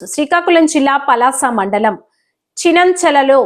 శ్రీకాకుళం జిల్లా పలాస మండలం చినంచలలో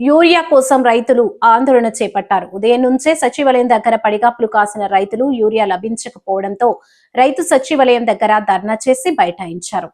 యూరియా కోసం రైతులు ఆందోళన చేపట్టారు. ఉదయం నుంచే సచివాలయం దగ్గర పడిగాపులు కాసిన రైతులు యూరియా లభించకపోవడంతో రైతు సచివాలయం దగ్గర ధర్నా చేసి బైఠాయించారు.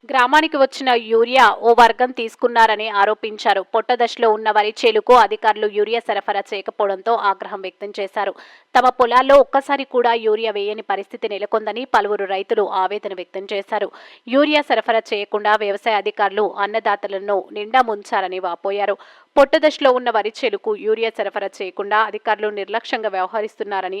గ్రామానికి వచ్చిన యూరియా ఓ వర్గం తీసుకున్నారని ఆరోపించారు. పొట్ట దశలో ఉన్న వరి చేలుకు అధికారులు యూరియా సరఫరా చేయకపోవడంతో ఆగ్రహం వ్యక్తం చేశారు. తమ పొలాల్లో ఒక్కసారి కూడా యూరియా వేయని పరిస్థితి నెలకొందని పలువురు రైతులు ఆవేదన వ్యక్తం చేశారు. యూరియా సరఫరా చేయకుండా వ్యవసాయ అధికారులు అన్నదాతలను నిండా ముంచారని వాపోయారు. పొట్ట దశలో ఉన్న వరి చేలుకు యూరియా సరఫరా చేయకుండా అధికారులు నిర్లక్ష్యంగా వ్యవహరిస్తున్నారని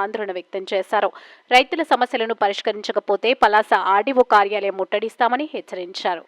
ఆందోళన వ్యక్తం చేశారు. రైతుల సమస్యలను పరిష్కరించకపోతే పలాస ఆర్డీఓ కార్యాలయం ముట్టడిస్తామని హెచ్చరించారు.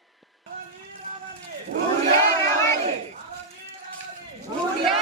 యూరియా